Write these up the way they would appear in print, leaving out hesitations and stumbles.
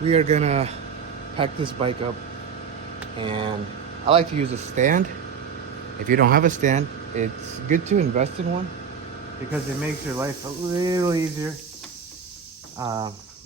we are gonna pack this bike up, and I like to use a stand. If you don't have a stand, it's good to invest in one because it makes your life a little easier.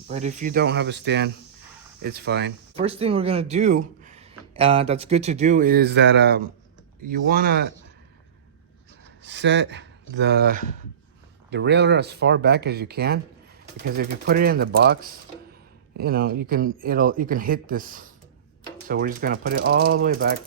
But if you don't have a stand, it's fine. First thing we're gonna do, that's good to do, is that you wanna set the derailleur as far back as you can, because if you put it in the box, you know, you can hit this. So we're just gonna put it all the way back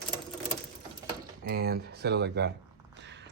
and set it like that.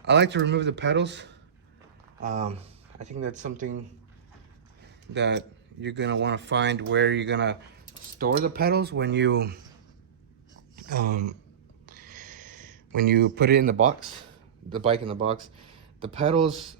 I like to remove the pedals. I think that's something that you're gonna want to find where you're gonna store the pedals when you put it in the box, the bike in the box. The pedals,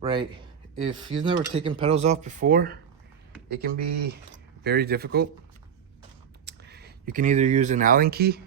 right, if you've never taken pedals off before, it can be very difficult. You can either use an Allen key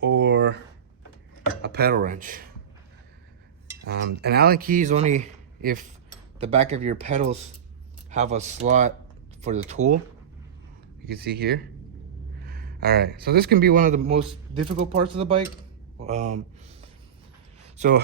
or a pedal wrench. An Allen key is only if the back of your pedals have a slot for the tool. You can see here. All right, so this can be one of the most difficult parts of the bike. So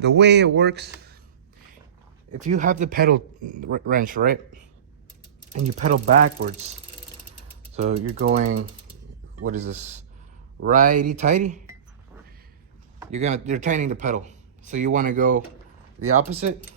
the way it works, if you have the pedal wrench, right, and you pedal backwards, so you're going, what is this, righty-tighty, you're tightening the pedal. So you want to go the opposite.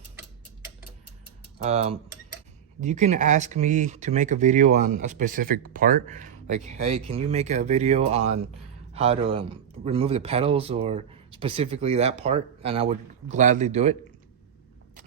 You can ask me to make a video on a specific part, like, hey, can you make a video on how to remove the pedals, or specifically that part, and I would gladly do it.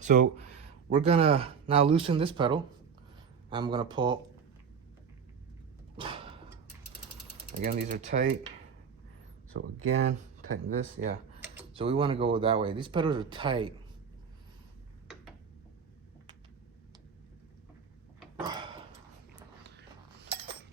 So we're gonna now loosen this pedal. I'm gonna pull. Again, these are tight. So again, tighten this, yeah. So we wanna go that way. These pedals are tight.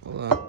Hold on.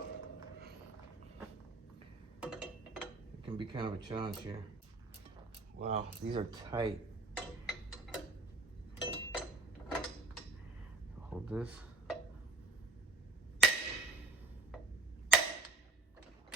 It can be kind of a challenge here. Wow, these are tight. Hold this.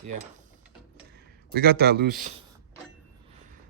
Yeah, we got that loose.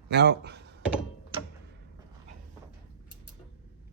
Now,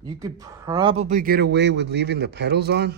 you could probably get away with leaving the pedals on,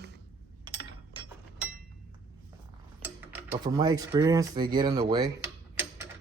but from my experience, they get in the way,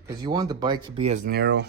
because you want the bike to be as narrow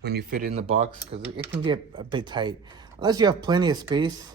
when you fit it in the box, because it can get a bit tight. Unless you have plenty of space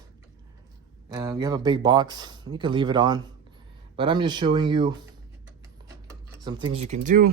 and you have a big box, you can leave it on. But I'm just showing you some things you can do,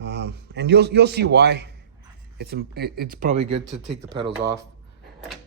and you'll see why it's probably good to take the pedals off.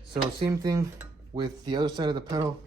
So same thing with the other side of the pedal.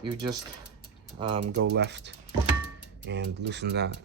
You just go left and loosen that.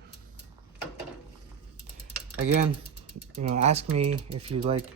Again, you know, ask me if you'd like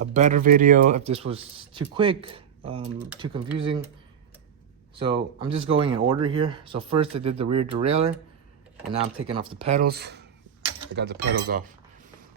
a better video, if this was too quick, too confusing. So I'm just going in order here. So first I did the rear derailleur, and now I'm taking off the pedals. I got the pedals off.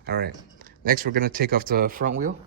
All right, next we're gonna take off the front wheel.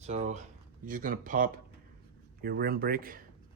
So you're just gonna pop your rim brake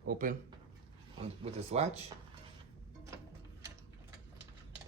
open with this latch.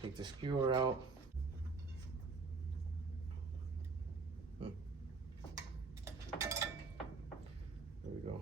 Take the skewer out. There we go.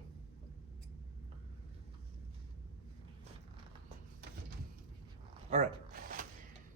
All right,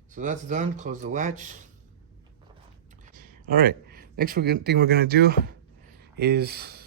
so that's done. Close the latch. All right, next thing we're gonna do is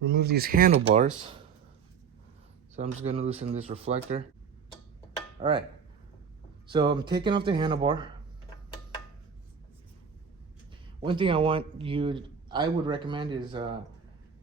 remove these handlebars. So I'm just gonna loosen this reflector. All right, so I'm taking off the handlebar. One thing I would recommend is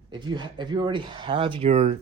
if you already have your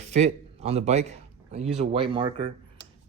fit on the bike, use a white marker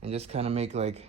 and just kind of make like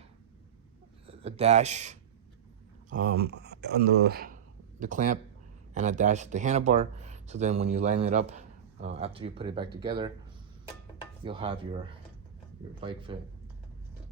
a dash on the clamp and a dash at the handlebar. So then when you line it up, after you put it back together, you'll have your bike fit.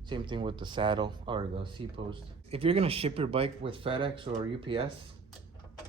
Same thing with the saddle or the seat post. If you're gonna ship your bike with FedEx or UPS,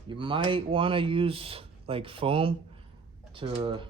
you might wanna use like foam to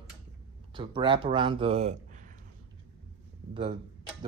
wrap around the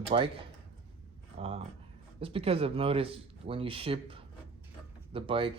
bike. Just because I've noticed when you ship the bike,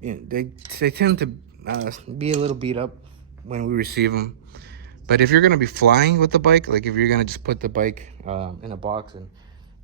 they tend to be a little beat up when we receive them. But if you're gonna be flying with the bike, like if you're gonna just put the bike in a box and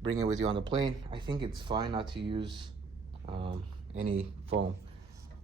bring it with you on the plane, I think it's fine not to use any foam.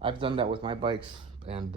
I've done that with my bikes, and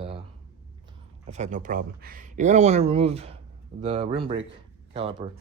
I've had no problem. You're gonna want to remove the rim brake caliper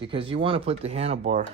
because you want to put the handlebar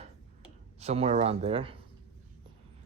somewhere around there.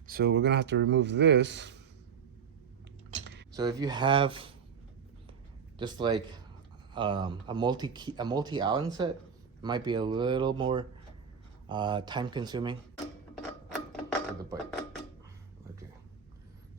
So we're gonna have to remove this. So if you have just like a multi Allen set, it might be a little more time consuming for the bike. Okay,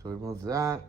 so we remove that.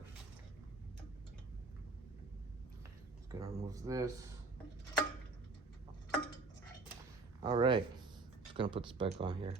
Just gonna remove this. All right, just gonna put this back on here.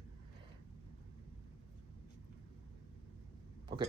Okay.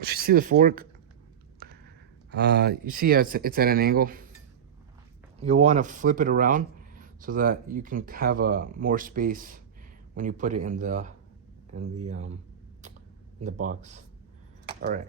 If you see the fork, you see it's at an angle. You'll want to flip it around so that you can have more space when you put it in the box. All right.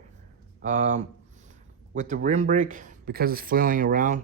With the rim brake, because it's flailing around,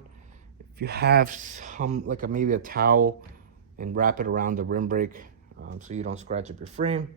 if you have some maybe a towel and wrap it around the rim brake so you don't scratch up your frame.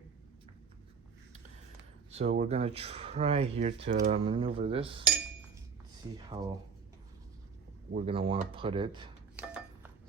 So we're gonna try here to maneuver this, see how we're gonna want to put it.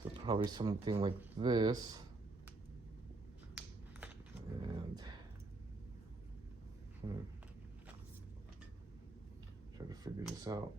So probably something like this. And try to figure this out.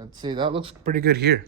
I'd say that looks pretty good here.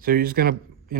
So you're just gonna,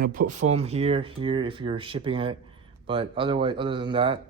put foam here if you're shipping it, but other than that,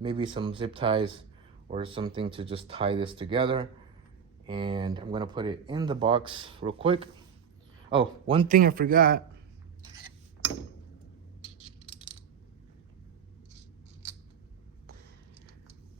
maybe some zip ties or something to just tie this together. And I'm gonna put it in the box real quick. Oh, one thing I forgot.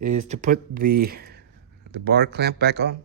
Is to put the bar clamp back on.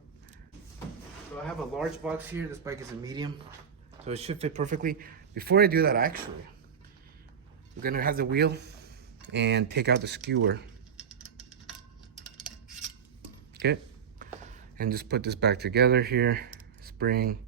So I have a large box here. This bike is a medium, so it should fit perfectly. Before I do that, actually, we're gonna have the wheel and take out the skewer. Okay, and just put this back together here, spring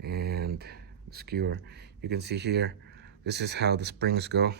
and the skewer. You can see here, this is how the springs go.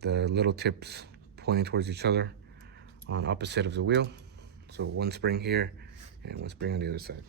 The little tips pointing towards each other on opposite of the wheel. So one spring here and one spring on the other side.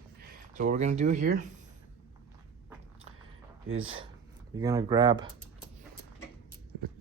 So what we're gonna do here is you're gonna grab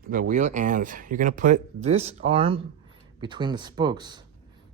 the wheel and you're gonna put this arm between the spokes.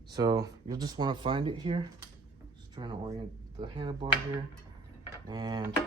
So you'll just wanna find it here. Just trying to orient the handlebar here. And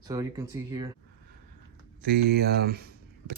so you can see here, the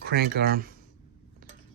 crank arm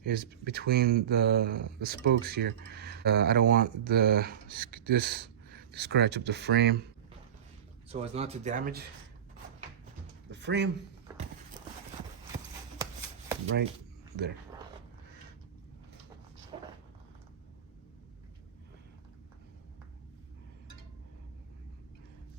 is between the spokes here. I don't want this to scratch up the frame, so as not to damage the frame. Right there.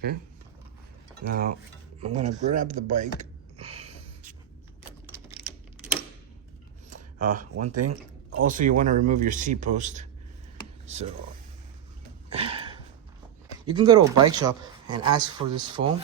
Okay. Now I'm gonna grab the bike. One thing, also you want to remove your seat post. So you can go to a bike shop and ask for this foam,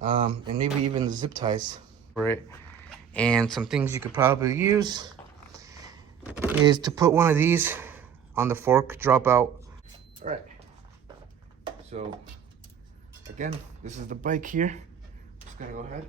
and maybe even the zip ties for it. And some things you could probably use is to put one of these on the fork drop out. All right. So again, this is the bike here. Just gonna go ahead.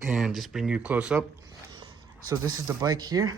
And just bring you close up. So this is the bike here.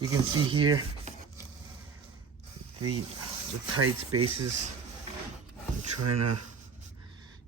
You can see here the tight spaces trying to,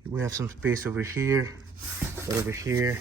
we have some space over here, but over here,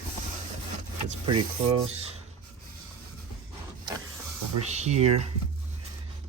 it's pretty close. Over here,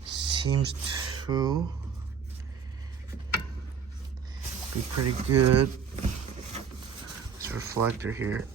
seems to be pretty good. This reflector here,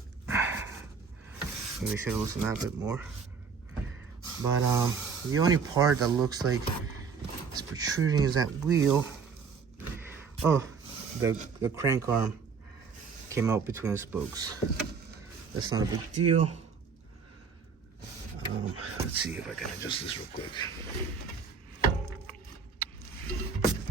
maybe should loosen that a bit more. But the only part that looks like it's protruding is that wheel. Oh, the crank arm came out between the spokes. That's not a big deal. Let's see if I can adjust this real quick.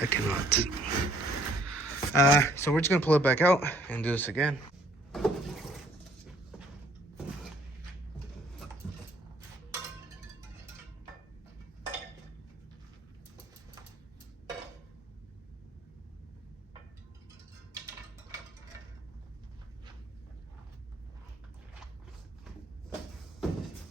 I cannot. So we're just gonna pull it back out and do this again.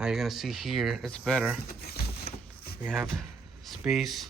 Now you're gonna see here, it's better. We have space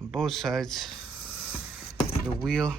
on both sides. The wheel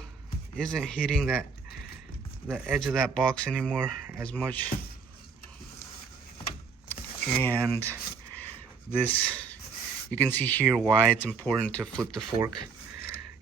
isn't hitting the edge of that box anymore as much. And this, you can see here why it's important to flip the fork.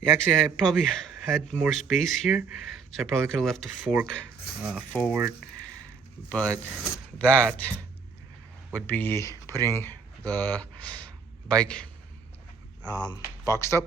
Actually, I probably had more space here, so I probably could have left the fork forward, but that would be putting the bike boxed up,